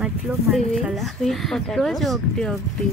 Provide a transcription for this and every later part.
మట్లో sweet potato రోజు ఒకటి ఒకటి.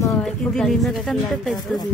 మా వైపు ఇది నిన్నకంటే పెద్దది.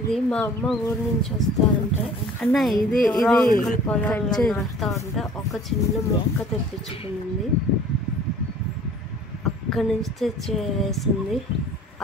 ఇది మా అమ్మ ఊరు నుంచి వస్తా ఉంటే అన్న ఇది పొలంలో నాటుతా ఉంటే ఒక చిన్న మొక్క తెప్పించుకుంది, అక్కడి నుంచి తెచ్చి వేసింది.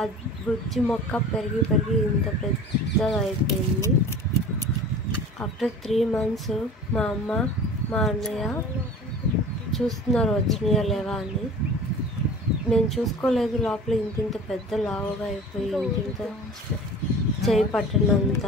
ఆ బుజ్జి మొక్క పెరిగి పెరిగి ఇంత పెద్దగా అయిపోయింది. ఆఫ్టర్ 3 months మా అమ్మ మా అన్నయ్య చూస్తున్నారు వచ్చినాయా లేవా అని. మేము చూసుకోలేదు, లోపల ఇంత పెద్ద లావుగా అయిపోయి ఇంత చేయి పట్టినంత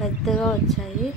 పెద్దగా వచ్చాయి.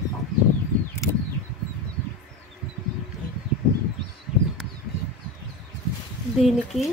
దీనికి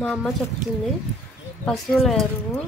మా అమ్మ చెప్తుంది పశువుల ఎరువు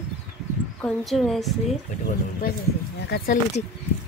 కొంచెం వేసి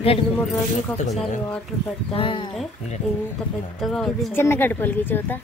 2-3 రోజులకు ఒకసారి వాటర్ పెడతా ఉంటే ఇంత పెద్దగా చిన్న గడపలికి చూతా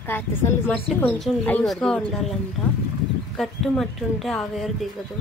మట్టి కొంచెం లూజ్గా ఉండాలంట. గట్టి మట్టి ఉంటే ఆ వేరు దిగదు.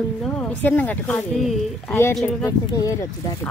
ఉందో అది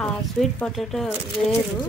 ఆ స్వీట్ పొటాటో వేరు,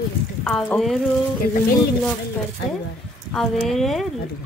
ఆ వేరు పెడితే ఆ వేరే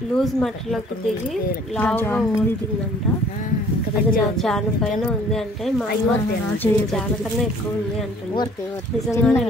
లూజ్ మట్టిలోకి దిగి లావుగా ఊరుతుందంట. అది నా చాన పైన ఉంది అంటే మా అమ్మ చాన కన్నా ఎక్కువ ఉంది అంటుంది. నిజంగానే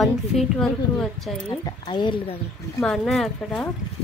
1 feet వరకు వచ్చాయి. మా అన్నయ్య అక్కడ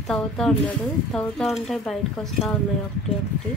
తవ్వుతా ఉన్నాడు, తవ్వుతా ఉంటే బయటకు వస్తా ఉన్నాయి ఒకటి ఒకటి.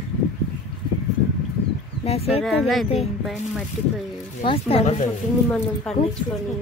పుట్టింది మనం పండించుకొని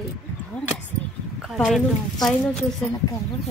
పైన చూసే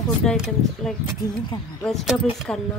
ఫుడ్ ఐటమ్స్ లైక్ వెజిటబుల్స్ కన్నా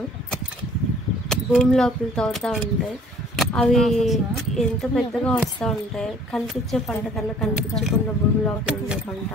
భూమి లోపల తవ్వుతూ ఉంటాయి. అవి ఎంత పెద్దగా వస్తూ ఉంటాయి. కనిపించే పంట కన్నా కనిపించకుండా భూమి లోపల ఉండే పంట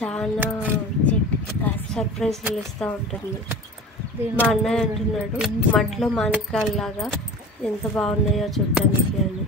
చాలా సర్ప్రైజ్లు ఇస్తూ ఉంటుంది. మా అన్నయ్య అంటున్నాడు మట్లో మాణిక్యాలలాగా ఎంత బాగున్నాయో చూడటానికి అని.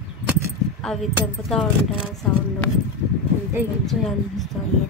అవి తెంపుతూ ఉంటాయి, ఆ సౌండ్ ఎంత మంచిగా అనిపిస్తుంది.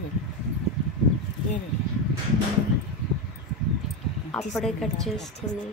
అప్పుడే కట్ చేసుకుని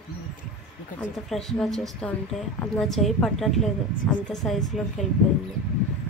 అంత ఫ్రెష్గా చూస్తూ ఉంటే అది నా చేయి పట్టట్లేదు, అంత సైజులోకి వెళ్ళిపోయింది.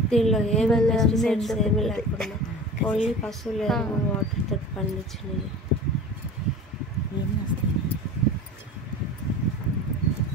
దీనిలో ఏమి పెస్టిసైడ్స్ ఏమీ లేకుండా ఓన్లీ పశువులు ఎరువు వాటర్ తోటి పండించినవి.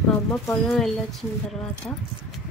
మా అమ్మ పొలం వెళ్ళొచ్చిన తర్వాత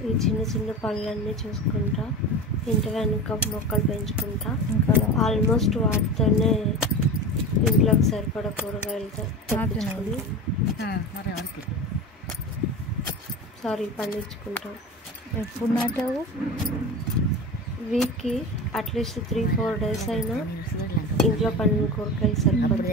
ఈ చిన్న చిన్న పనులన్నీ చూసుకుంటా ఇంటి వెనుక మొక్కలు పెంచుకుంటా ఆల్మోస్ట్ వాటితోనే ఇంట్లోకి సరిపడా కూరగాయలతో పండించుకుంటాం. ఎప్పుడు నాటావు? వీక్కి అట్లీస్ట్ 3-4 days అయినా ఇంట్లో పండిన కూరగాయలు సరిపడదు.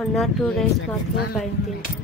1 or 2 days మాత్రమే బయట తింటాం.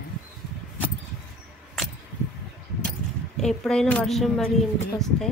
ఎప్పుడైనా వర్షం పడి ఇంటికి వస్తే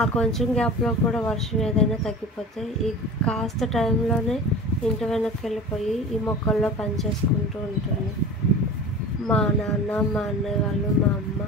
ఆ కొంచెం గ్యాప్లో కూడా వర్షం ఏదైనా తగ్గిపోతే ఈ కాస్త టైంలోనే ఇంటి వెనక్కి వెళ్ళిపోయి ఈ మొక్కల్లో పని చేసుకుంటూ ఉంటుంది. మా నాన్న, మా అన్నయ్య వాళ్ళు, మా అమ్మ